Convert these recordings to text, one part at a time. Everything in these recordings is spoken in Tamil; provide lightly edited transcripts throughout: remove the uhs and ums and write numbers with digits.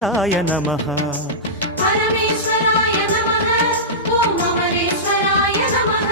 நமः பரமேஸ்வராய நமः. ஓம் அமரேஸ்வராய நமः.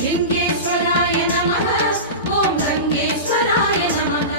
லிங்கேஸ்வராய நமः. ஓம் கங்கேஸ்வராய நமः.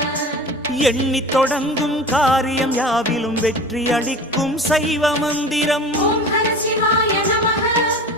எண்ணித் தொடங்கும் காரியம் யாவிலும் வெற்றி அளிக்கும் சைவ மந்திரம். ஓம் ஹர சிவாய நமः.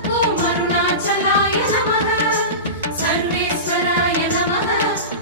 ஓம் அருணாச்சலாய நமः. சர்வேஸ்வராய நமः.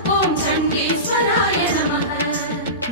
ஓம் சண்டீஸ்வராய நமः.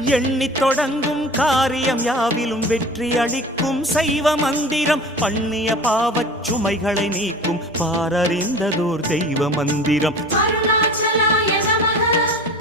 எண்ணித் தொடங்கும் காரியம் யாவிலும் வெற்றி அளிக்கும் சைவ மந்திரம். பண்ணிய பாவச் சுமைகளை நீக்கும் பாரறிந்ததோர் தெய்வ மந்திரம். அருணாச்சலாய நமः.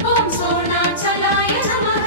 ஓம் சோணாச்சலாய நமः.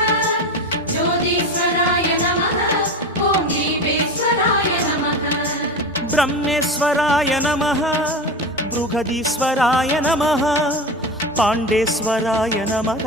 ஜோதீஸ்வராய நமः. ஓம் தீபேஸ்வராய நமः. பிரம்மேஸ்வராய நமः ப்ருகதீஸ்வராய நமः பாண்டேஸ்வராய நமः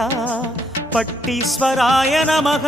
பட்டீஸ்வராய நமः.